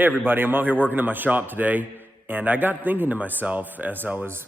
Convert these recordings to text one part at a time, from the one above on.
Hey everybody, I'm out here working in my shop today, and I got thinking to myself as I was,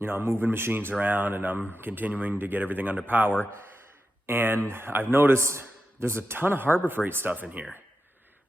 moving machines around and I'm continuing to get everything under power, and I've noticed there's a ton of Harbor Freight stuff in here.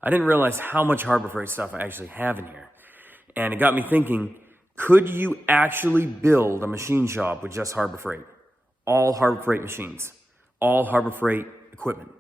I didn't realize how much Harbor Freight stuff I actually have in here. And it got me thinking, could you actually build a machine shop with just Harbor Freight? All Harbor Freight machines, all Harbor Freight equipment.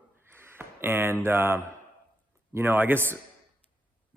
And, I guess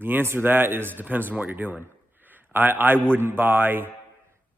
the answer to that is depends on what you're doing. I wouldn't buy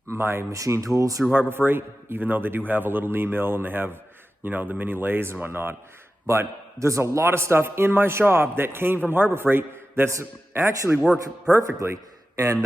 my machine tools through Harbor Freight, even though they do have a little knee mill and they have, the mini lathes and whatnot. But there's a lot of stuff in my shop that came from Harbor Freight that's actually worked perfectly. And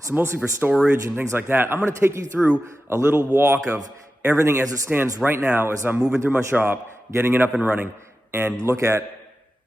so mostly for storage and things like that. I'm going to take you through a little walk of everything as it stands right now as I'm moving through my shop, getting it up and running, and look at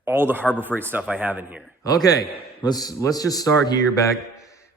all the Harbor Freight stuff I have in here. Okay, let's just start here back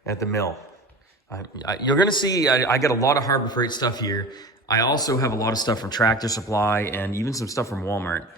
at the mill. You're gonna see I got a lot of Harbor Freight stuff here. I also have a lot of stuff from Tractor Supply and even some stuff from Walmart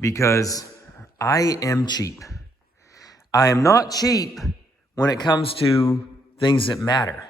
because I am cheap. I am not cheap when it comes to things that matter,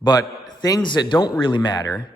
but things that don't really matter,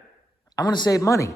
I'm gonna save money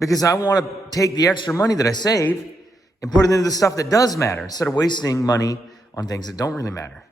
because I wanna take the extra money that I save and put it into the stuff that does matter instead of wasting money on things that don't really matter.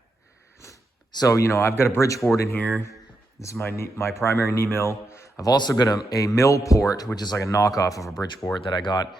So, I've got a Bridgeport in here. This is my primary knee mill. I've also got a mill port, which is like a knockoff of a Bridgeport that I got.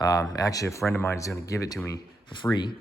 Actually, a friend of mine is going to give it to me for free.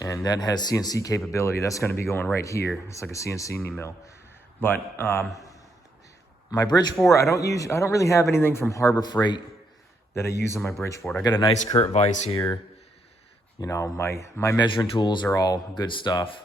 And that has CNC capability. That's going to be going right here. It's like a CNC knee mill. But my Bridgeport, I don't really have anything from Harbor Freight that I use on my Bridgeport. I got a nice Kurt vise here. My measuring tools are all good stuff.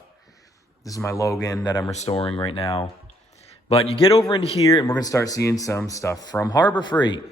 This is my Logan that I'm restoring right now. But you get over into here and we're gonna start seeing some stuff from Harbor Freight.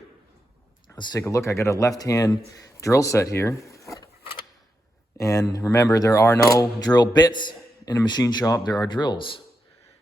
Let's take a look. I got a left-hand drill set here. And remember, there are no drill bits in a machine shop. There are drills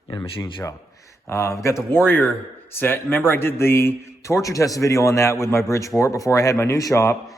in a machine shop. I've got the Warrior set. Remember I did the torture test video on that with my Bridgeport before I had my new shop.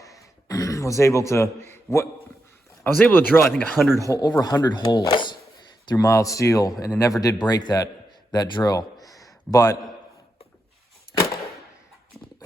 I was able to drill, I think, over 100 holes through mild steel, and it never did break that drill. But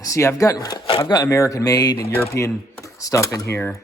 see, I've got American made and European stuff in here.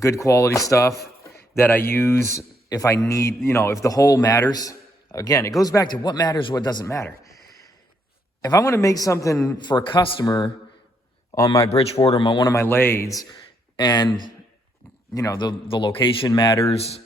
Good quality stuff that I use if I need, if the hole matters. Again, it goes back to what matters, what doesn't matter. If I want to make something for a customer on my Bridgeport or one of my lathes, and the location matters,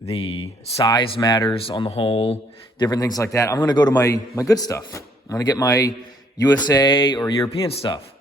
the size matters on the hole, different things like that, I'm going to go to my good stuff. I'm going to get my USA or European stuff.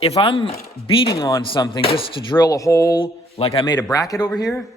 If I'm beating on something just to drill a hole, like I made a bracket over here,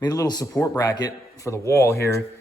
made a little support bracket for the wall here,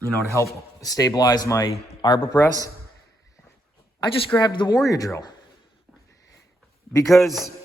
to help stabilize my arbor press, I just grabbed the Warrior drill. Because,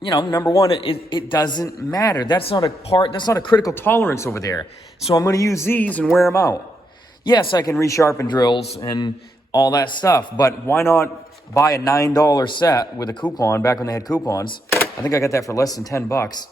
number one, it doesn't matter. That's not a critical tolerance over there. So I'm going to use these and wear them out. Yes, I can resharpen drills and all that stuff, but why not buy a $9 set with a coupon back when they had coupons? I think I got that for less than $10.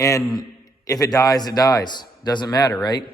And if it dies, it dies. Doesn't matter, right?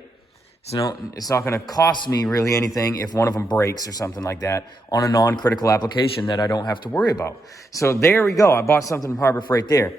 So it's not going to cost me really anything if one of them breaks or something like that on a non-critical application that I don't have to worry about. So there we go. I bought something from Harbor Freight there.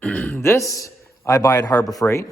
This I buy at Harbor Freight.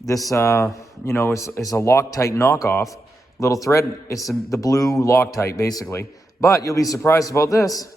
This, is a Loctite knockoff. Little thread. It's the blue Loctite, basically. But you'll be surprised about this.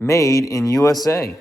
Made in USA.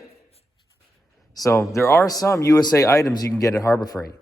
So there are some USA items you can get at Harbor Freight.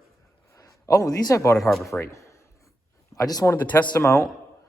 Oh, these I bought at Harbor Freight. I just wanted to test them out.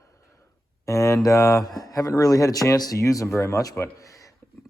And haven't really had a chance to use them very much, but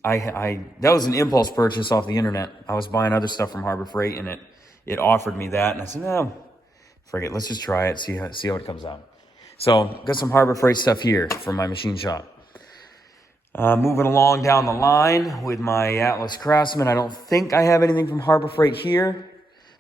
that was an impulse purchase off the internet. I was buying other stuff from Harbor Freight, and it offered me that, and I said, no, forget it. Let's just try it, see how it comes out. So, got some Harbor Freight stuff here from my machine shop. Moving along down the line with my Atlas Craftsman. I don't think I have anything from Harbor Freight here,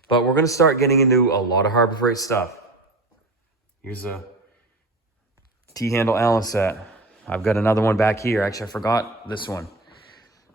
but we're going to start getting into a lot of Harbor Freight stuff. Here's a T-handle Allen set. I've got another one back here. Actually, I forgot this one.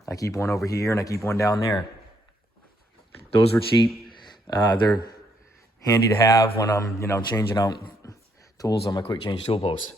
I keep one over here and I keep one down there. Those were cheap. They're handy to have when I'm, changing out tools on my quick change tool post.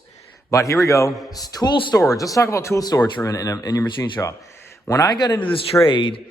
But here we go. It's tool storage. Let's talk about tool storage for a minute in your machine shop. When I got into this trade,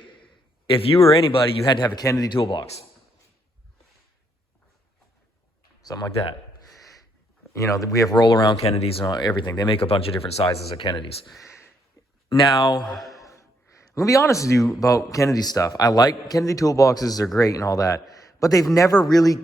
if you were anybody, you had to have a Kennedy toolbox. Something like that. We have roll around Kennedys and everything. They make a bunch of different sizes of Kennedys. Now, I'm going to be honest with you about Kennedy stuff. I like Kennedy toolboxes. They're great and all that. But they've never really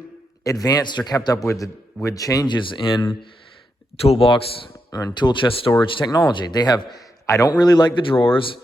advanced or kept up with changes in toolbox and tool chest storage technology. I don't really like the drawers.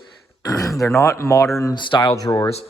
They're not modern style drawers.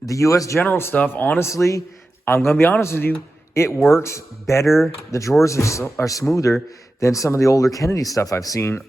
The US General stuff, honestly, I'm going to be honest with you, it works better. The drawers are smoother than some of the older Kennedy stuff I've seen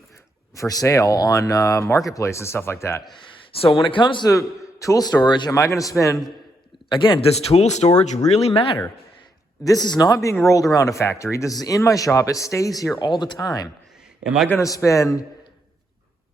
for sale on Marketplace and stuff like that. So when it comes to tool storage, am I going to spend, again, does tool storage really matter? This is not being rolled around a factory. This is in my shop. It stays here all the time. Am I going to spend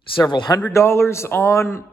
several $100s on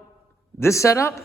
this setup?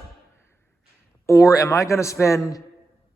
Or am I going to spend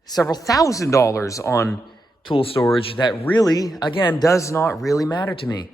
several $1,000s on tool storage that really, again, does not really matter to me?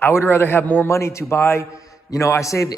I would rather have more money to buy, I saved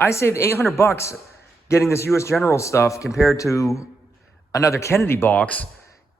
$800 getting this US General stuff compared to another Kennedy box.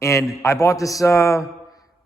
And I bought this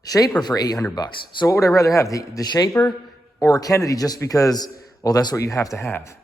shaper for $800. So what would I rather have, the shaper or a Kennedy, just because, well, that's what you have to have?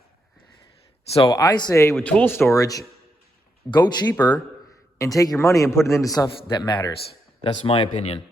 So I say with tool storage, go cheaper and take your money and put it into stuff that matters. That's my opinion.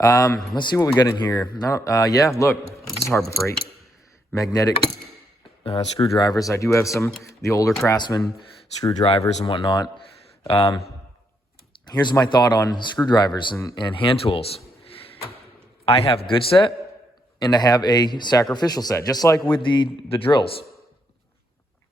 Let's see what we got in here. Yeah, look, this is Harbor Freight. Magnetic screwdrivers. I do have the older Craftsman screwdrivers and whatnot. Here's my thought on screwdrivers and hand tools. I have a good set and I have a sacrificial set, just like with the drills.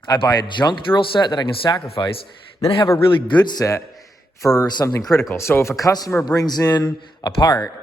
I buy a junk drill set that I can sacrifice, then I have a really good set for something critical. So if a customer brings in a part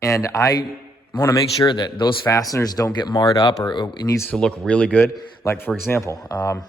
and I want to make sure that those fasteners don't get marred up or it needs to look really good, like for example, let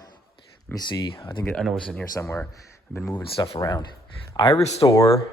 me see, I know it's in here somewhere. I've been moving stuff around. I restore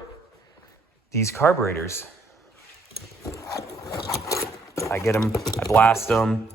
these carburetors. I get them, I blast them,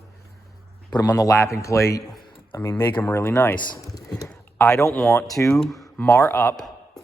put them on the lapping plate. Make them really nice. I don't want to mar up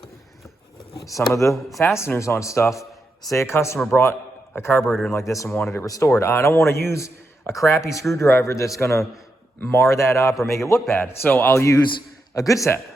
some of the fasteners on stuff. Say a customer brought a carburetor in like this and wanted it restored. I don't want to use a crappy screwdriver that's going to mar that up or make it look bad. So I'll use a good set.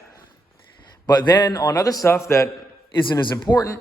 But then on other stuff that isn't as important,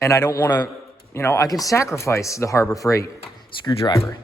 and I don't want to, I can sacrifice the Harbor Freight screwdriver.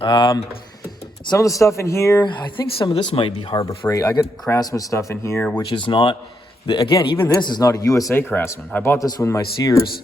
Some of the stuff in here, I think some of this might be Harbor Freight. I got Craftsman stuff in here, which is not, again, even this is not a USA Craftsman. I bought this when my Sears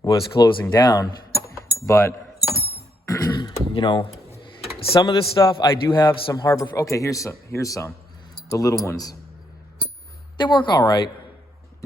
was closing down. But, some of this stuff, I do have some Harbor Freight. Okay, here's some. The little ones. They work all right.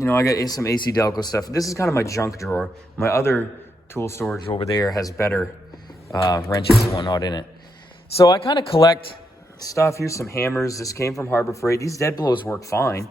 I got some AC Delco stuff. This is kind of my junk drawer. My other tool storage over there has better wrenches and whatnot in it. So I kind of collect stuff. Here's some hammers. This came from Harbor Freight. These dead blows work fine.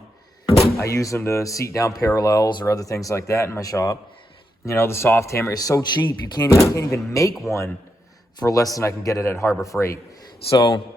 I use them to seat down parallels or other things like that in my shop. The soft hammer is so cheap. You can't even make one for less than I can get it at Harbor Freight. So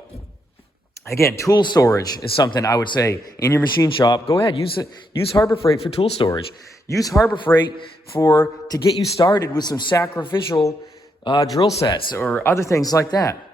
again, tool storage is something I would say in your machine shop. Go ahead, use Harbor Freight for tool storage. Use Harbor Freight to get you started with some sacrificial drill sets or other things like that.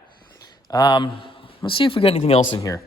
Let's see if we got anything else in here.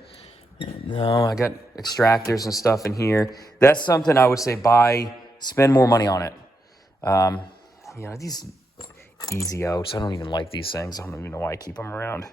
No, I got extractors and stuff in here. That's something I would say spend more money on it. These easy outs, I don't even like these things. I don't even know why I keep them around.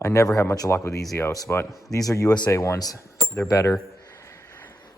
I never have much luck with easy outs, but these are USA ones. They're better.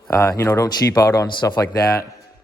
Don't cheap out on stuff like that.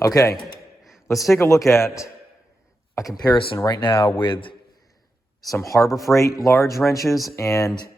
Okay. Let's take a look at a comparison right now with some Harbor Freight large wrenches and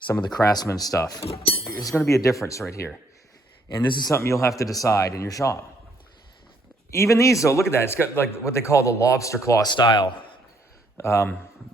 some of the Craftsman stuff. There's going to be a difference right here. And this is something you'll have to decide in your shop. Even these, though, look at that. It's got like what they call the lobster claw style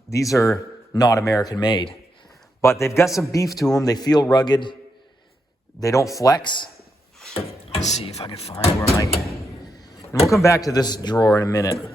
These are not American made, but they've got some beef to them. They feel rugged. They don't flex. Let's see if I can find where my... And we'll come back to this drawer in a minute.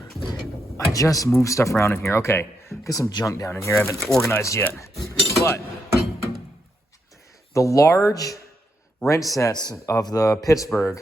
I just moved stuff around in here. Okay, got some junk down in here I haven't organized yet. But the large wrench sets of the Pittsburgh,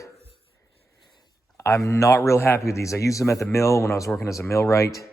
I'm not real happy with these. I used them at the mill when I was working as a millwright.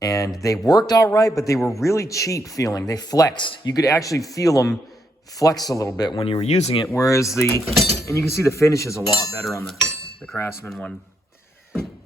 And they worked all right, but they were really cheap feeling. They flexed. You could actually feel them flex a little bit when you were using it. Whereas and you can see the finish is a lot better on the Craftsman one.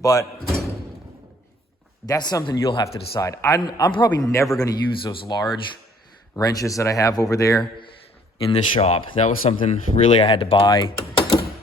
But that's something you'll have to decide. I'm probably never going to use those large wrenches that I have over there in this shop. That was something really I had to buy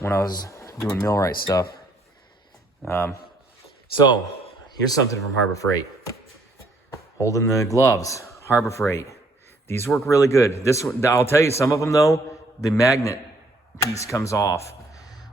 when I was doing millwright stuff. So here's something from Harbor Freight. Holding the gloves, Harbor Freight. These work really good. This one, I'll tell you, some of them though, the magnet piece comes off.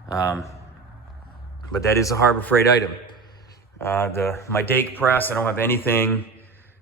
But that is a Harbor Freight item. My Dake press, I don't have anything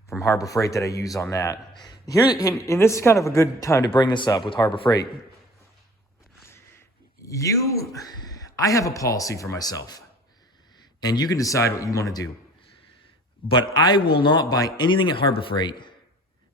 from Harbor Freight that I use on that. Here, and this is kind of a good time to bring this up with Harbor Freight. I have a policy for myself, and you can decide what you want to do. But I will not buy anything at Harbor Freight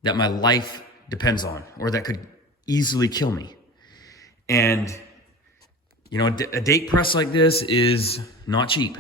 that my life depends on or that could easily kill me. And, you know, a Dake press like this is not cheap.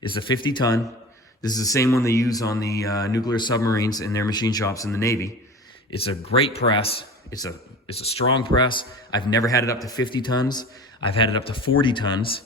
It's a 50-ton. This is the same one they use on the nuclear submarines in their machine shops in the Navy. It's a great press. It's a strong press. I've never had it up to 50 tons. I've had it up to 40 tons.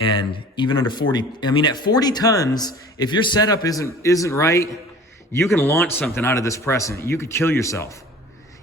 And even under 40, I mean, at 40 tons, if your setup isn't right, you can launch something out of this press and you could kill yourself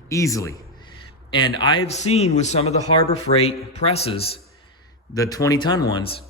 easily. And I've seen with some of the Harbor Freight presses, the 20-ton ones,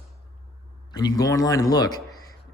and you can go online and look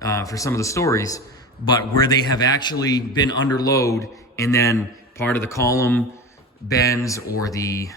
for some of the stories, but where they have actually been under load and then part of the column bends or the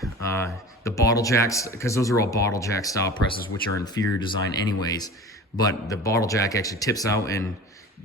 bottle jacks, because those are all bottle jack style presses, which are inferior design anyways. But the bottle jack actually tips out, and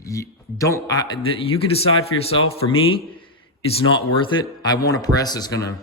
you can decide for yourself. For me, it's not worth it. I want a press that's going to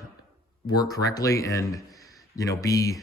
work correctly and, you know, be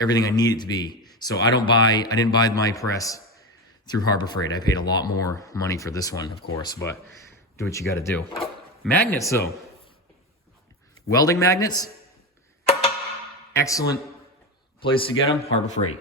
everything I need it to be. So I didn't buy my press through Harbor Freight. I paid a lot more money for this one, of course, but do what you got to do. Magnets, though. Welding magnets. Excellent place to get them, Harbor Freight.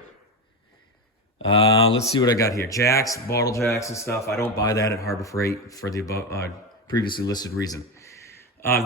Let's see what I got here. Jacks, bottle jacks and stuff. I don't buy that at Harbor Freight for the above, previously listed reason.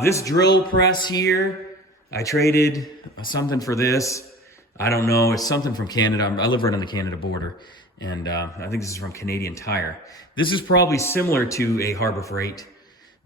This drill press here, I traded something for this. I don't know. It's something from Canada. I live right on the Canada border, and I think this is from Canadian Tire. This is probably similar to a Harbor Freight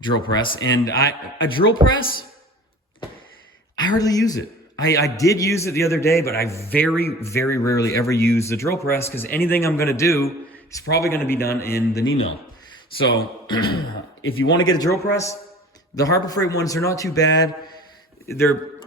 drill press, and a drill press, I hardly use it. I did use it the other day, but I very, very rarely ever use the drill press because anything I'm going to do is probably going to be done in the knee mill. So if you want to get a drill press, the Harbor Freight ones are not too bad.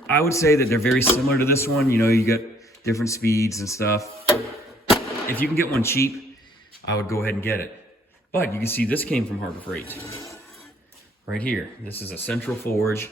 I would say that they're very similar to this one. You know, you get different speeds and stuff. If you can get one cheap, I would go ahead and get it. But you can see this came from Harbor Freight. Right here. This is a Central Forge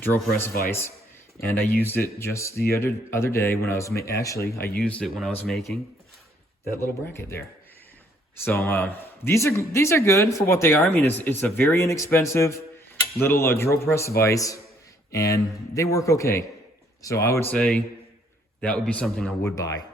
drill press vise, and I used it just the other day when I was I used it when I was making that little bracket there. So these are good for what they are. I mean, it's a very inexpensive little drill press vise, and they work okay. So I would say that would be something I would buy.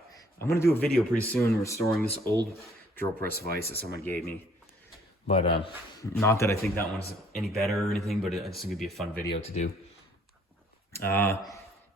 I'm gonna do a video pretty soon restoring this old drill press vise that someone gave me. But not that I think that one's any better or anything, but I just think it'd be a fun video to do.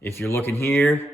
If you're looking here,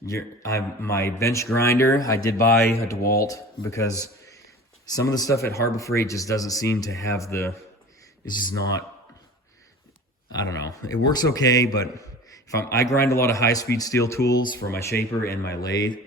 my bench grinder, I did buy a DeWalt because some of the stuff at Harbor Freight just doesn't seem to have it's just not, I don't know. It works okay, but I grind a lot of high-speed steel tools for my shaper and my lathe,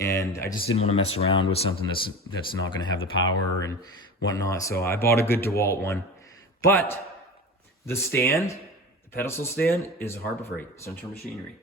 and I just didn't want to mess around with something that's not going to have the power and whatnot. So I bought a good DeWalt one. But the stand, the pedestal stand, is a Harbor Freight Central Machinery.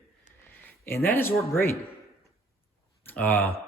And that has worked great. I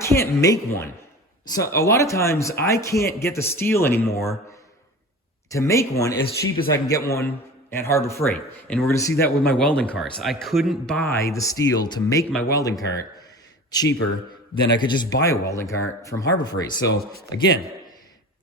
can't make one So a lot of times I can't get the steel anymore to make one as cheap as I can get one at Harbor Freight. And we're going to see that with my welding carts. I couldn't buy the steel to make my welding cart cheaper than I could just buy a welding cart from Harbor Freight. So again,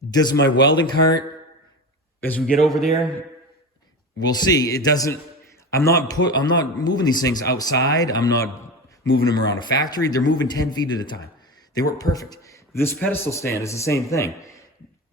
does my welding cart, as we get over there, we'll see. It doesn't, I'm not moving these things outside. I'm not moving them around a factory. They're moving 10 feet at a time. They work perfect. This pedestal stand is the same thing.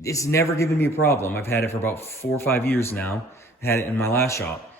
It's never given me a problem. I've had it for about 4 or 5 years now. I had it in my last shop.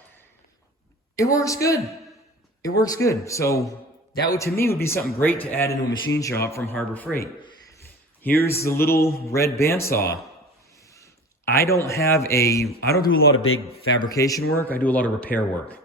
It works good. It works good. So that would, to me, would be something great to add into a machine shop from Harbor Freight. Here's the little red bandsaw. I don't do a lot of big fabrication work. I do a lot of repair work.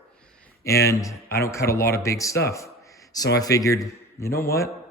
And I don't cut a lot of big stuff. So I figured, you know what?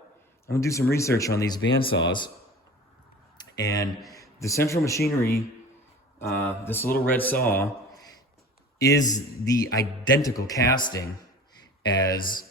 I'm gonna do some research on these bandsaws. And the Central Machinery, this little red saw, is the identical casting as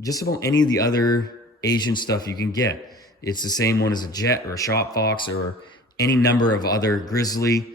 just about any of the other Asian stuff you can get. It's the same one as a Jet or a Shop Fox or any number of other Grizzly,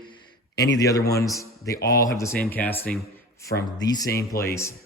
any of the other ones. They all have the same casting from the same place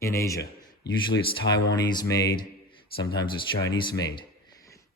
in Asia. Usually it's Taiwanese made, sometimes it's Chinese made.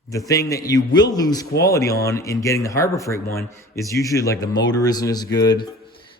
The thing that you will lose quality on in getting the Harbor Freight one is usually like the motor isn't as good,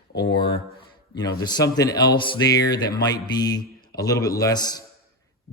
or there's something else there that might be a little bit less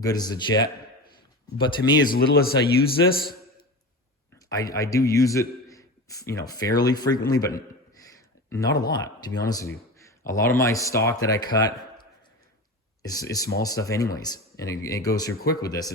good as the Jet. But to me, as little as I use this, I do use it, fairly frequently, but not a lot, to be honest with you. A lot of my stock that I cut is small stuff anyways, and it goes through quick with this.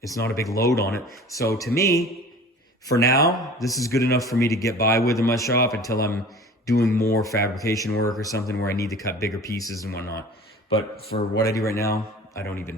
It's not a big load on it. So to me, for now, this is good enough for me to get by with in my shop until I'm doing more fabrication work or something where I need to cut bigger pieces and whatnot. But for what I do right now, I don't need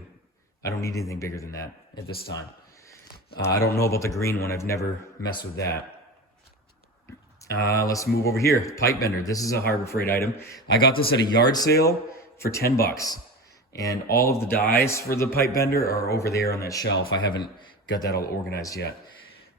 anything bigger than that at this time. I don't know about the green one. I've never messed with that. Let's move over here. Pipe bender. This is a Harbor Freight item. I got this at a yard sale for $10. And all of the dies for the pipe bender are over there on that shelf. I haven't got that all organized yet.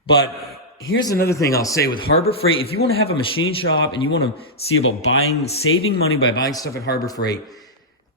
But here's another thing I'll say with Harbor Freight. If you want to have a machine shop and you want to see about saving money by buying stuff at Harbor Freight,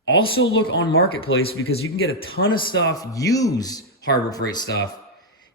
also look on Marketplace, because you can get a ton of stuff, used Harbor Freight stuff,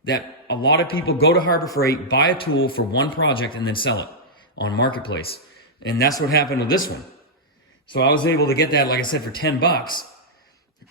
that a lot of people go to Harbor Freight, buy a tool for one project, and then sell it on Marketplace. And that's what happened with this one. So I was able to get that, like I said, for $10.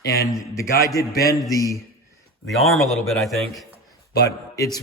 And the guy did bend the arm a little bit, I think, but it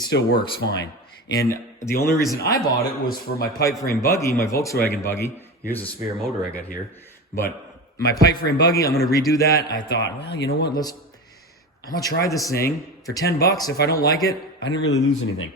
still works fine. And the only reason I bought it was for my pipe frame buggy, my Volkswagen buggy. Here's a spare motor I got here. But my pipe frame buggy, I'm going to redo that. I thought, well, you know what? I'm going to try this thing for $10. If I don't like it, I didn't really lose anything.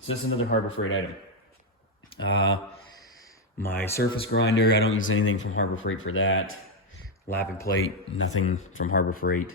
So that's another Harbor Freight item. My surface grinder, I don't use anything from Harbor Freight for that. Lapping plate, nothing from Harbor Freight.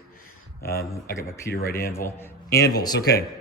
I got my Peterite anvil. Anvils, okay.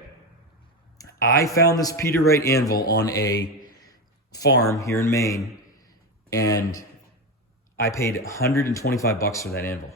I found this Peterite anvil on a farm here in Maine, and I paid $125 for that anvil.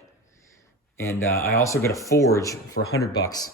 And I also got a forge for $100.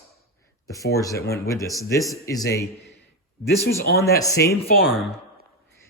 The forge that went with this. This was on that same farm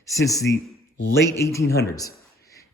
since the late 1800s.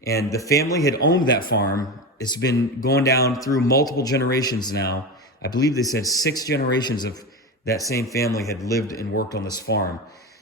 And the family had owned that farm. It's been going down through multiple generations now. I believe they said 6 generations of that same family had lived and worked on this farm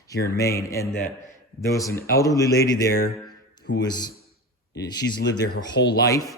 here in Maine. And that there was an elderly lady there she's lived there her whole life.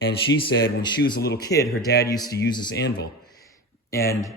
And she said when she was a little kid, her dad used to use this anvil. And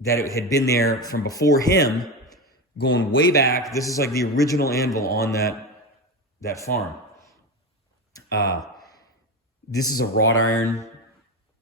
that it had been there from before him, going way back. This is like the original anvil on that farm. This is a wrought iron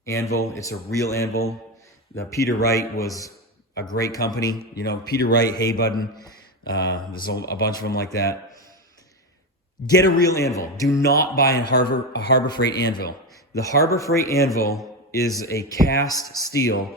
anvil. It's a real anvil. The Peterite was a great company. Peterite, Haybudden. There's a bunch of them like that. Get a real anvil. Do not buy a Harbor Freight anvil. The Harbor Freight anvil is a cast steel,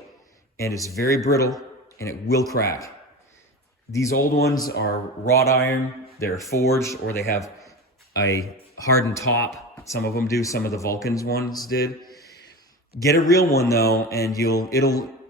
and it's very brittle, and it will crack. These old ones are wrought iron. They're forged, or they have a hardened top. Some of them do. Some of the Vulcans ones did. Get a real one though, and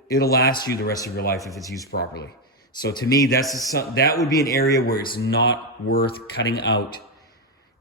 it'll last you the rest of your life if it's used properly. So to me, that would be an area where it's not worth cutting out.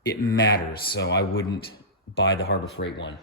It matters, so I wouldn't buy the Harbor Freight one.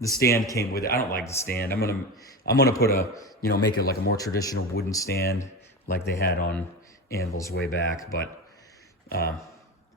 The stand came with it. I don't like the stand. I'm gonna put make it like a more traditional wooden stand like they had on anvils way back, but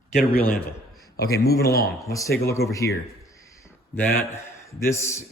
get a real anvil. Okay, moving along. Let's take a look over here. That's a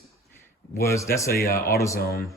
AutoZone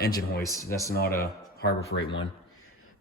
engine hoist. That's not a Harbor Freight one,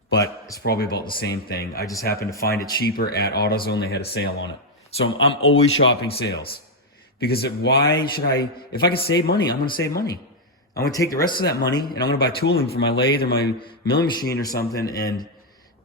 but it's probably about the same thing. I just happened to find it cheaper at AutoZone. They had a sale on it. So I'm always shopping sales, because if I can save money, I'm going to save money. I'm going to take the rest of that money and I'm going to buy tooling for my lathe or my milling machine or something and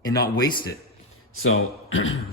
not waste it. So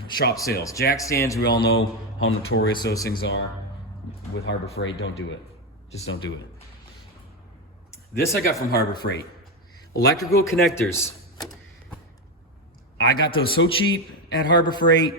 shop sales. Jack stands, we all know how notorious those things are with Harbor Freight. Don't do it. Just don't do it. This I got from Harbor Freight. Electrical connectors. I got those so cheap at Harbor Freight.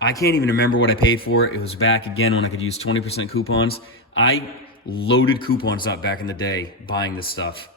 I can't even remember what I paid for it. It was back again when I could use 20% coupons. I loaded coupons up back in the day buying this stuff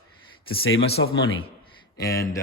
to save myself money. And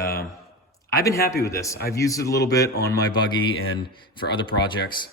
I've been happy with this. I've used it a little bit on my buggy and for other projects.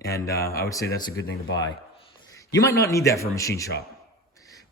And I would say that's a good thing to buy. You might not need that for a machine shop.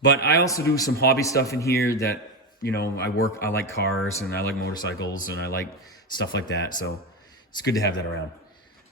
But I also do some hobby stuff in here that, I like cars and I like motorcycles and I like stuff like that. So it's good to have that around.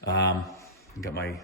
I've got my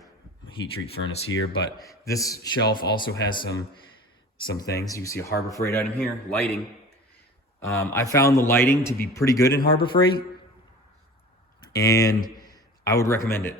heat treat furnace here, but this shelf also has some things. You see a Harbor Freight item here, lighting. I found the lighting to be pretty good in Harbor Freight, and I would recommend it.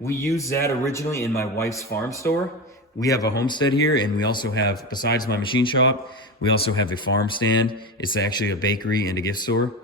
We used that originally in my wife's farm store. We have a homestead here, and we also have, besides my machine shop, we also have a farm stand. It's actually a bakery and a gift store.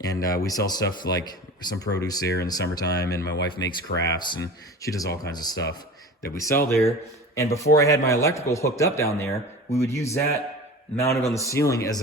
And we sell stuff like some produce there in the summertime, and my wife makes crafts, and she does all kinds of stuff that we sell there. And before I had my electrical hooked up down there, we would use that mounted on the ceiling it was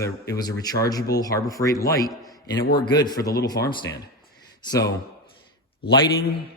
a rechargeable Harbor Freight light, and it worked good for the little farm stand. So lighting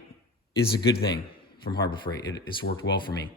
is a good thing from Harbor Freight. It's worked well for me.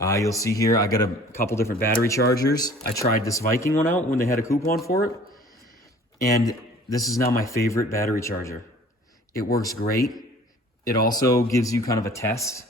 You'll see here, I got a couple different battery chargers. I tried this Viking one out when they had a coupon for it. And this is now my favorite battery charger. It works great. It also gives you kind of a test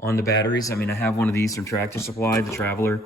on the batteries. I mean, I have one of these from Tractor Supply, the Traveler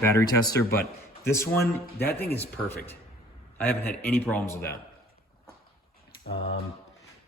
battery tester, but this one, that thing is perfect. I haven't had any problems with that.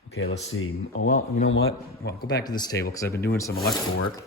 Okay, let's see. Oh, well, you know what? Well, go back to this table because I've been doing some electrical work.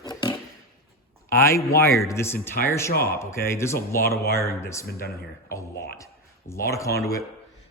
I wired this entire shop, okay? There's a lot of wiring that's been done in here. A lot of conduit,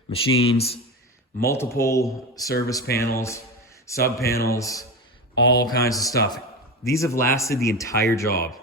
machines, multiple service panels, sub panels, all kinds of stuff. These have lasted the entire job.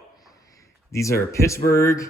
These are Pittsburgh,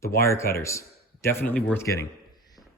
the wire cutters. Definitely worth getting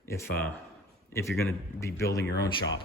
if you're gonna be building your own shop.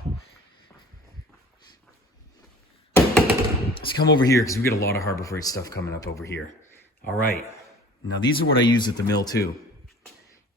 Let's come over here because we get a lot of Harbor Freight stuff coming up over here. All right, now these are what I use at the mill too.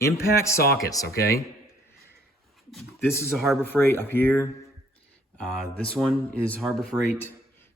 Impact sockets, okay? This is a Harbor Freight up here. This one is Harbor Freight.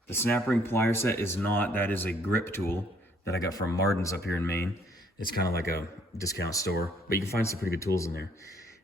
The snap ring plier set is not. That is a grip tool that I got from Martin's up here in Maine. It's kind of like a discount store, but you can find some pretty good tools in there.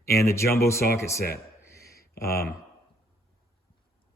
And the jumbo socket set. I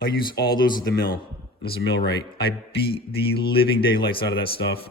use all those at the mill. There's a millwright. I beat the living daylights out of that stuff.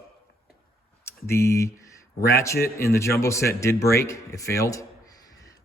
The ratchet in the jumbo set did break. It failed,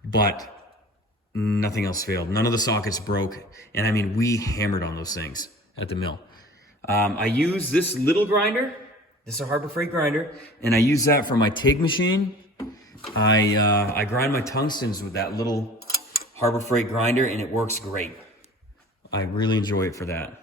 but nothing else failed. None of the sockets broke. And I mean, we hammered on those things at the mill. I use this little grinder. This is a Harbor Freight grinder. And I use that for my TIG machine. I grind my tungstens with that little Harbor Freight grinder, and it works great. I really enjoy it for that.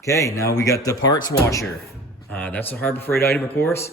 Okay, now we got the parts washer. That's a Harbor Freight item, of course.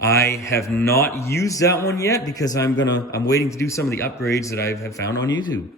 I have not used that one yet because I'm waiting to do some of the upgrades that I have found on YouTube.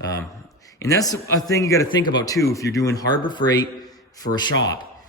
And that's a thing you got to think about too if you're doing Harbor Freight for a shop.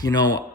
You know,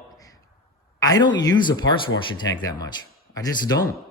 I don't use a parts washing tank that much. I just don't.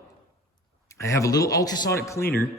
I have a little ultrasonic cleaner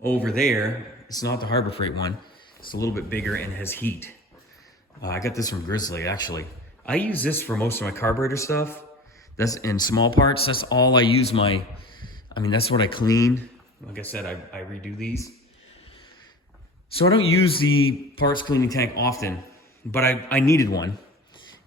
over there. It's not the Harbor Freight one. It's a little bit bigger and has heat. I got this from Grizzly, actually. I use this for most of my carburetor stuff. That's in small parts. That's all I use that's what I clean. Like I said, I redo these. So I don't use the parts cleaning tank often, but I needed one.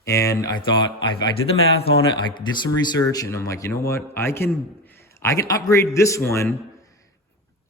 And I thought, I did the math on it. I did some research and I'm like, you know what? I can upgrade this one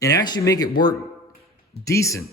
and actually make it work decent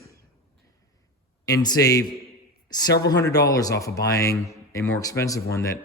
and save several $100s off of buying a more expensive one that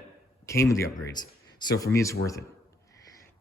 came with the upgrades. So for me, it's worth it.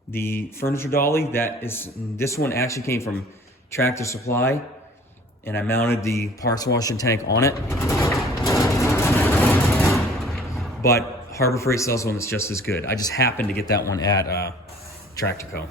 The furniture dolly, this one actually came from Tractor Supply, and I mounted the parts washing tank on it. But Harbor Freight sells one that's just as good. I just happened to get that one at Tractor Co.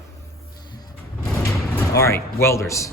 All right, welders.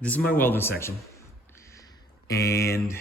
This is my welding section. And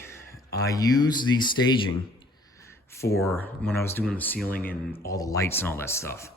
I use the staging for when I was doing the ceiling and all the lights and all that stuff.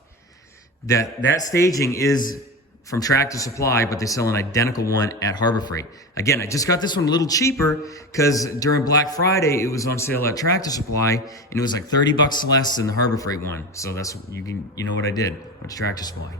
That staging is from Tractor Supply, but they sell an identical one at Harbor Freight. Again, I just got this one a little cheaper because during Black Friday, it was on sale at Tractor Supply, and it was like $30 less than the Harbor Freight one. So that's, you know what I did with Tractor Supply.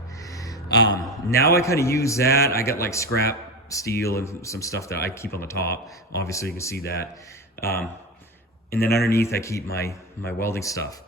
Now I kind of use that. I got like scrap steel and some stuff that I keep on the top. Obviously, you can see that. And then underneath, I keep my welding stuff.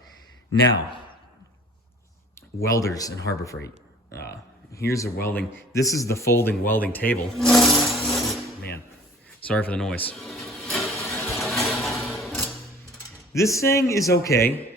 Now, welders in Harbor Freight. Here's a welding. This is the folding welding table. Man, sorry for the noise. This thing is okay.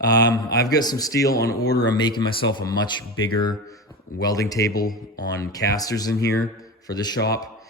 I've got some steel on order. I'm making myself a much bigger welding table on casters in here for this shop.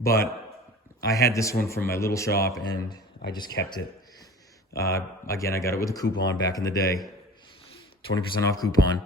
But I had this one from my little shop and I just kept it. Again, I got it with a coupon back in the day. 20% off coupon.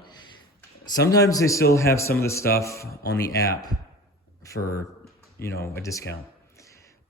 Sometimes they still have some of the stuff on the app for, a discount.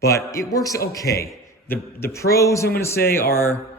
But it works okay. The pros, I'm going to say, are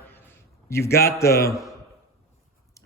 you've got the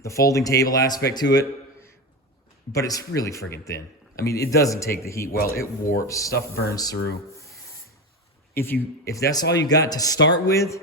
folding table aspect to it, but it's really friggin' thin. I mean, it doesn't take the heat well. It warps. Stuff burns through. If that's all you got to start with,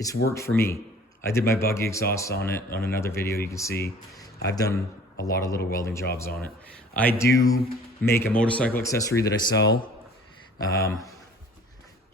it's worked for me. I did my buggy exhaust on it on another video you can see. I've done a lot of little welding jobs on it. I do make a motorcycle accessory that I sell.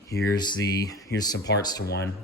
Here's some parts to one.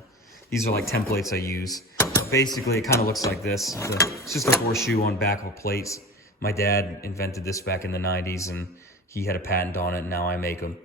These are like templates I use. Basically, it kind of looks like this. It's just a horseshoe on back of plates. My dad invented this back in the 90s, and he had a patent on it, and now I make them.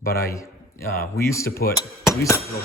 But we used to put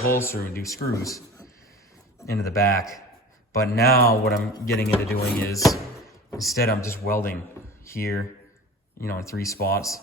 holes through and do screws into the back. But now what I'm getting into doing is, instead I'm just welding here, in 3 spots.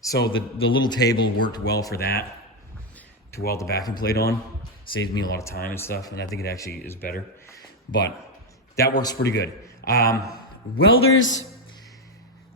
So the little table worked well for that, to weld the backing plate on. Saves me a lot of time and stuff, and I think it actually is better. But that works pretty good. Welders,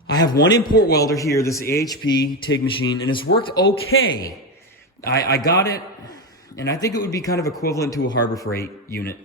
I have one import welder here, this AHP TIG machine, and it's worked okay. I got it, and I think it would be kind of equivalent to a Harbor Freight unit.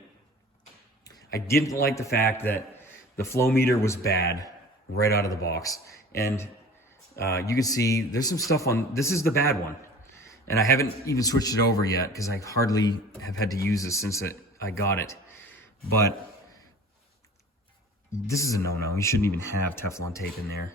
I didn't like the fact that the flow meter was bad right out of the box. And you can see there's some stuff on, this is the bad one. And I haven't even switched it over yet because I hardly have had to use this since I got it. But this is a no-no. You shouldn't even have Teflon tape in there.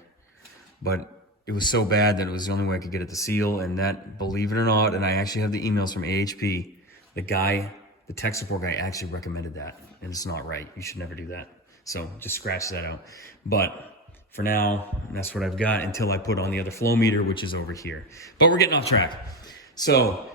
But it was so bad that it was the only way I could get it to seal. And that, believe it or not, and I actually have the emails from AHP, the tech support guy actually recommended that. And it's not right. You should never do that. So just scratch that out. But for now, that's what I've got until I put on the other flow meter, which is over here. But we're getting off track. So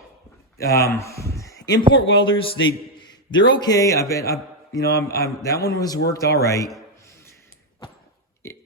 import welders, they're okay. That one has worked all right.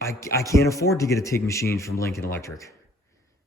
I can't afford to get a TIG machine from Lincoln Electric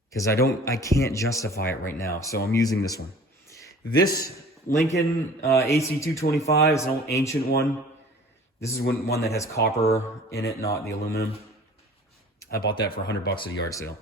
because I can't justify it right now. So I'm using this one. This Lincoln AC225 is an old ancient one. This is one that has copper in it, not the aluminum. I bought that for $100 at a yard sale.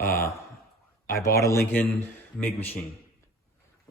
I bought a Lincoln MIG machine.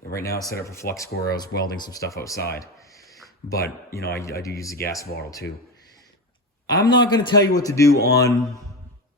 Right now it's set up for flux core. I was welding some stuff outside. But, I do use the gas bottle too. I'm not going to tell you what to do on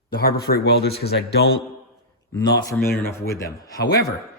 the Harbor Freight welders because I'm not familiar enough with them. However,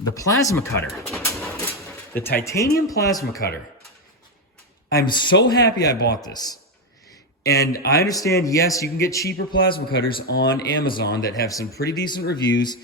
the plasma cutter, the titanium plasma cutter. I'm so happy I bought this. And I understand, yes, you can get cheaper plasma cutters on Amazon that have some pretty decent reviews,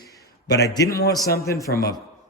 but I didn't want something from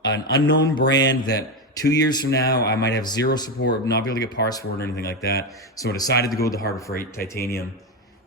an unknown brand that 2 years from now I might have zero support, not be able to get parts for it or anything like that. So I decided to go with the Harbor Freight titanium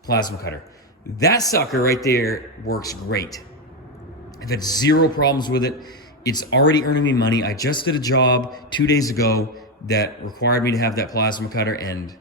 plasma cutter. That sucker right there works great. I've had zero problems with it. It's already earning me money. I just did a job 2 days ago that required me to have that plasma cutter, and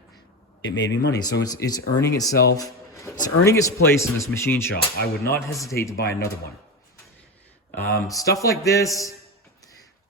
it made me money. So it's earning itself. It's earning its place in this machine shop. I would not hesitate to buy another one. Stuff like this,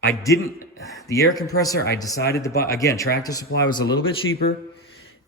the air compressor, I decided to buy, again, Tractor Supply was a little bit cheaper,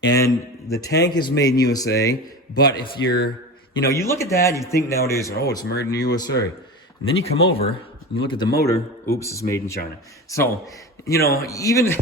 and the tank is made in USA, but if you look at that and you think nowadays, oh, it's made in the USA. And then you come over and you look at the motor, oops, it's made in China. So, even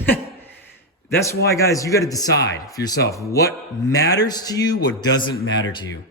that's why, guys, you got to decide for yourself what matters to you, what doesn't matter to you.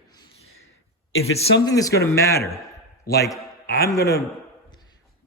If it's something that's going to matter, like I'm going to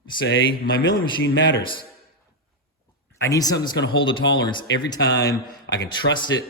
say my milling machine matters. I need something that's going to hold a tolerance every time. I can trust it.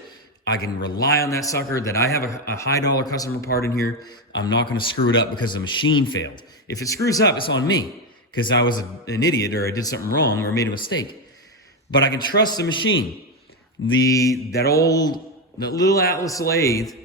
I can rely on that sucker, that I have a high dollar customer part in here. I'm not going to screw it up because the machine failed. If it screws up, it's on me because I was an idiot or I did something wrong or made a mistake. But I can trust the machine. That little Atlas lathe,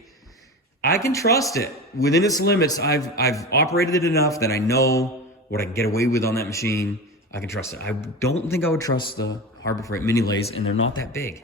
I can trust it within its limits. I've operated it enough that I know what I can get away with on that machine. I can trust it. I don't think I would trust the Harbor Freight mini lathes, and they're not that big.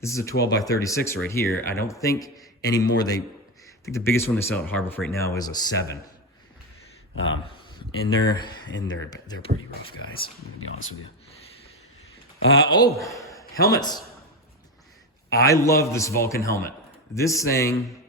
This is a 12 by 36 right here. I don't think anymore. I think the biggest one they sell at Harbor Freight now is a 7. And they're pretty rough, guys. To be honest with you. Helmets. I love this Vulcan helmet. This thing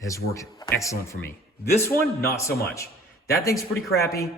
has worked excellent for me. This one, not so much. That thing's pretty crappy.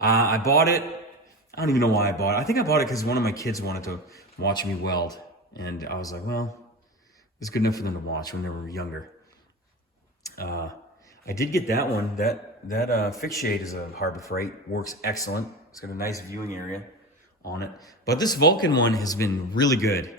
I bought it. I don't even know why I bought it. I think I bought it because one of my kids wanted to watch me weld. And I was like, well, it's good enough for them to watch when they were younger. I did get that one. That fixed shade is a Harbor Freight. Works excellent. It's got a nice viewing area on it. But this Vulcan one has been really good.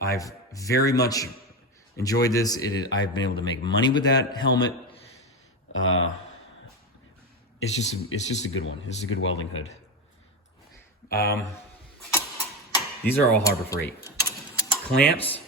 I've very much enjoyed this. I've been able to make money with that helmet. It's just a good one. It's a good welding hood. These are all Harbor Freight. Clamps.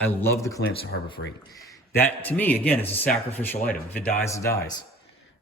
I love the clamps at Harbor Freight. That, to me, again, is a sacrificial item. If it dies, it dies.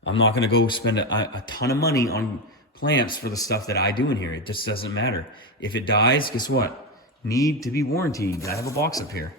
I'm not going to go spend a ton of money on clamps for the stuff that I do in here. It just doesn't matter. If it dies, guess what? Need to be warranted. I have a box up here.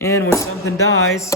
And when something dies,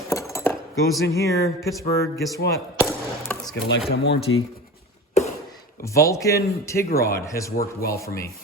goes in here, Pittsburgh, guess what? It's got a lifetime warranty. Vulcan TIG rod has worked well for me.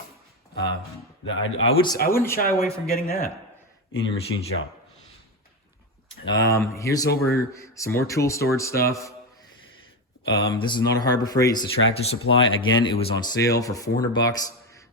I wouldn't shy away from getting that in your machine shop. Here's over some more tool storage stuff. This is not a Harbor Freight, it's a Tractor Supply. Again, it was on sale for $400,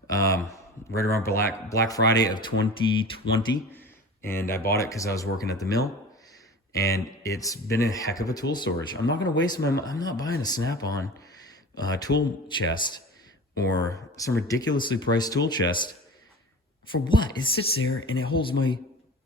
right around Black Friday of 2020. And I bought it because I was working at the mill. And it's been a heck of a tool storage. I'm not going to waste I'm not buying a Snap-on tool chest or some ridiculously priced tool chest. For what? It sits there and it holds my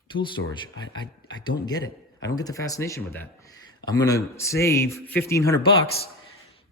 tool storage. I don't get it. I don't get the fascination with that. I'm going to save $1,500,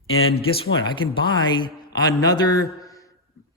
and guess what? I can buy another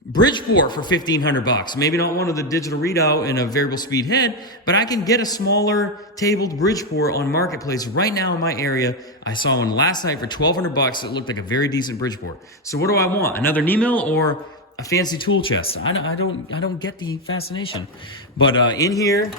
Bridgeport for $1,500. Maybe not one with a digital readout and a variable speed head, but I can get a smaller tabled Bridgeport on Marketplace right now in my area. I saw one last night for $1,200. It looked like a very decent Bridgeport. So what do I want? Another knee mill or a fancy tool chest? I don't get the fascination. But in here,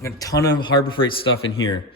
I got a ton of Harbor Freight stuff in here.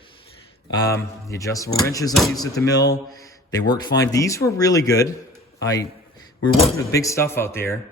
The adjustable wrenches I used at the mill, they worked fine. These were really good. We were working with big stuff out there,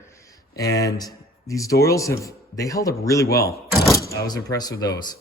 and these Doyles they held up really well. I was impressed with those.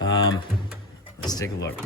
Let's take a look.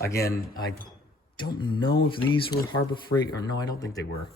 Again, I don't know if these were Harbor Freight or no, I don't think they were.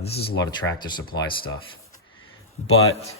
This is a lot of Tractor Supply stuff. But,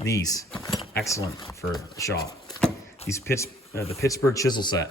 these, excellent for shop. These the Pittsburgh chisel set,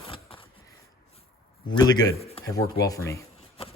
really good, have worked well for me.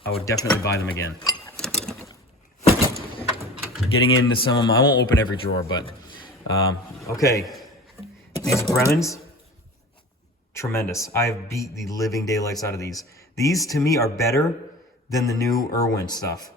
I would definitely buy them again. getting into some of them. I won't open every drawer, but okay. These Bremens, tremendous. I have beat the living daylights out of these. These to me are better than the new Irwin stuff.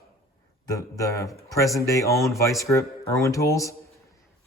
The present day owned vice grip Irwin tools.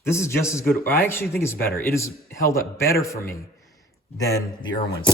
This is just as good. I actually think it's better. It has held up better for me than the Irwins.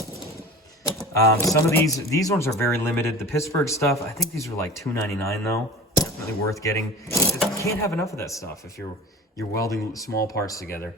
Some of these ones are very limited. The Pittsburgh stuff, I think these are like $2.99 though. Definitely worth getting. You can't have enough of that stuff if you're welding small parts together.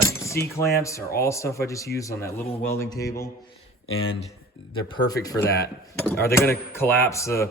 These C-clamps are all stuff I just used on that little welding table, and they're perfect for that. Are they gonna collapse the,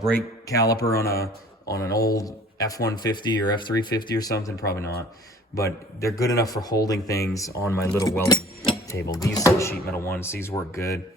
brake caliper on an old F-150 or F-350 or something? Probably not. But they're good enough for holding things on my little welding table. These sheet metal ones, these work good.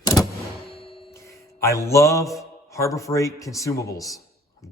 I love Harbor Freight consumables.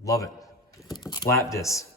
Love it. Flat disc.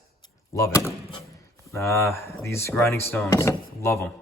Love it. These grinding stones. Love them.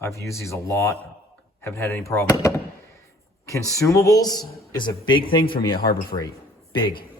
I've used these a lot. Haven't had any problem. Consumables is a big thing for me at Harbor Freight. Big.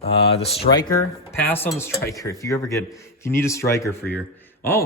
The striker, pass on the striker. If you need a striker for your,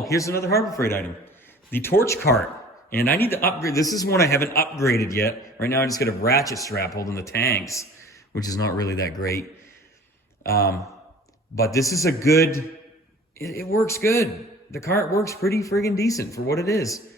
here's another Harbor Freight item. The torch cart. And I need to upgrade. This is one I haven't upgraded yet. Right now I just got a ratchet strap holding the tanks, which is not really that great. But this is a good, it works good. The cart works pretty friggin' decent for what it is.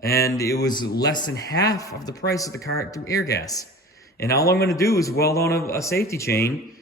And it was less than half of the price of the cart through air gas. And all I'm gonna do is weld on a safety chain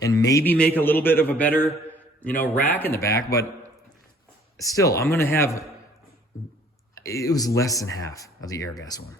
and maybe make a little bit of a better, rack in the back, but still, I'm gonna have, it was less than half of the air gas one.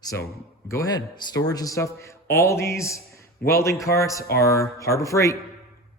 So go ahead, storage and stuff. All these welding carts are Harbor Freight,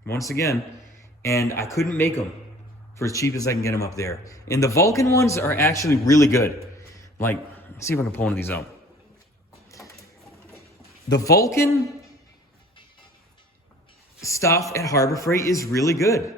once again, and I couldn't make them for as cheap as I can get them up there. And the Vulcan ones are actually really good. Like, let's see if I can pull one of these out. The Vulcan stuff at Harbor Freight is really good.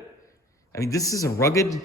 I mean, this is a rugged,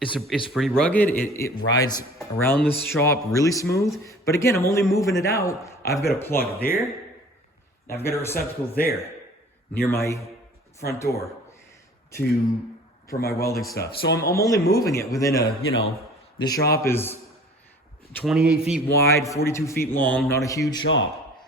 it's pretty rugged. It rides around this shop really smooth. But again, I'm only moving it out. I've got a plug there. I've got a receptacle there near my front door for my welding stuff. So I'm only moving it within this shop is 28 feet wide, 42 feet long, not a huge shop.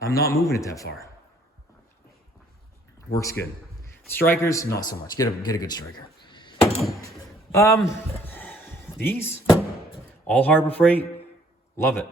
I'm not moving it that far. Works good. Strikers, not so much. Get a good striker. These, all Harbor Freight, love it.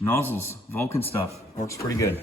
Nozzles, Vulcan stuff, works pretty good.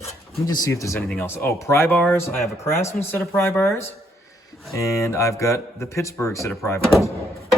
Let me just see if there's anything else. Pry bars. I have a Craftsman set of pry bars, and I've got the Pittsburgh set of pry bars.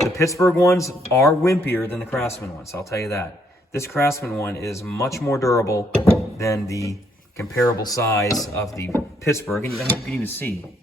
The Pittsburgh ones are wimpier than the Craftsman ones, I'll tell you that. This Craftsman one is much more durable than the comparable size of the Pittsburgh, and you can even see,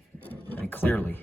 clearly,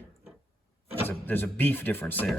there's a beef difference there.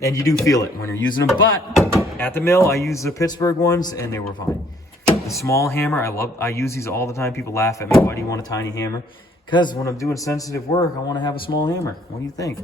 And you do feel it when you're using them, but at the mill, I use the Pittsburgh ones, and they were fine. The small hammer, I use these all the time. People laugh at me, why do you want a tiny hammer? Because when I'm doing sensitive work, I want to have a small hammer. What do you think?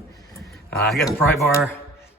I got a pry bar.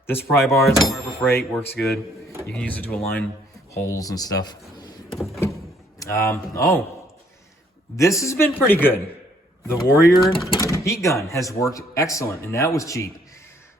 This pry bar is a Harbor Freight, works good. You can use it to align holes and stuff. This has been pretty good. The Warrior heat gun has worked excellent, and that was cheap.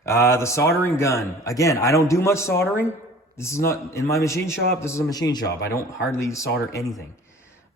The soldering gun, again, I don't do much soldering. This is not in my machine shop. This is a machine shop. I don't hardly solder anything,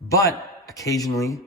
but occasionally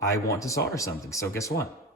I want to solder something. So guess what?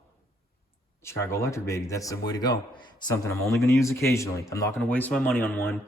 Chicago Electric, baby. That's the way to go. Something I'm only going to use occasionally. I'm not going to waste my money on one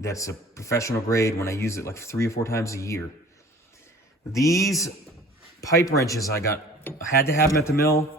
that's a professional grade when I use it like 3 or 4 times a year. These pipe wrenches I had to have them at the mill.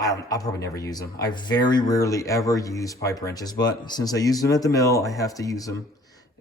I'll probably never use them. I very rarely ever use pipe wrenches, but since I use them at the mill, I have to use them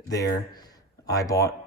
there. I bought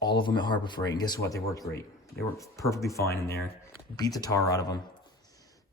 all of them at Harbor Freight, and guess what? They worked great. They worked perfectly fine in there. Beat the tar out of them.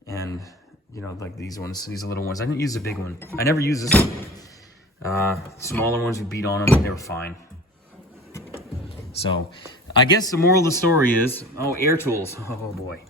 And, like these ones, these little ones. I didn't use the big one. I never used this one. Smaller ones, we beat on them, and they were fine. So, I guess the moral of the story is, air tools. Oh boy.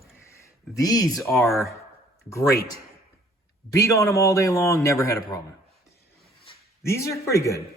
These are great. Beat on them all day long, never had a problem. These are pretty good.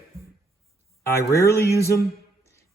I rarely use them.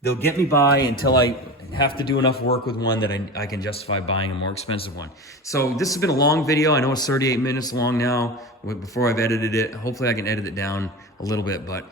They'll get me by until I have to do enough work with one that I can justify buying a more expensive one. So this has been a long video. I know it's 38 minutes long now before I've edited it. Hopefully I can edit it down a little bit, but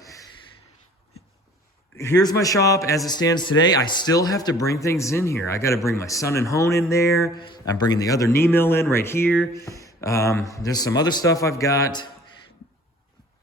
here's my shop as it stands today. I still have to bring things in here. I got to bring my sun and hone in there. I'm bringing the other knee mill in right here. There's some other stuff I've got.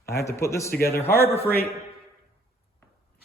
I have to put this together. Harbor Freight.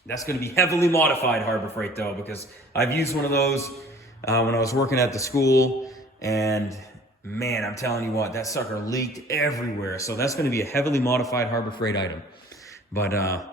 That's going to be heavily modified Harbor Freight though, because I've used one of those when I was working at the school, and man, I'm telling you what, that sucker leaked everywhere. So that's going to be a heavily modified Harbor Freight item. But I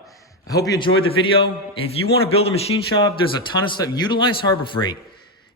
hope you enjoyed the video. If you want to build a machine shop, there's a ton of stuff. Utilize Harbor Freight.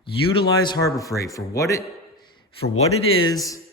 Utilize Harbor Freight for what it is.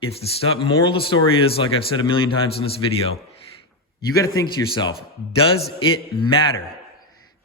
If the stuff, moral of the story is, like I've said a million times in this video, you got to think to yourself, does it matter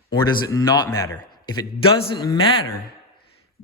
or does it not matter? If it doesn't matter,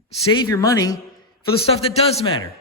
save your money for the stuff that does matter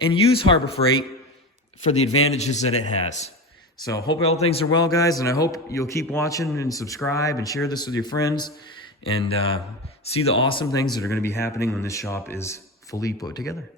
and use Harbor Freight for the advantages that it has. So hope all things are well, guys, and I hope you'll keep watching and subscribe and share this with your friends and see the awesome things that are going to be happening when this shop is fully put together.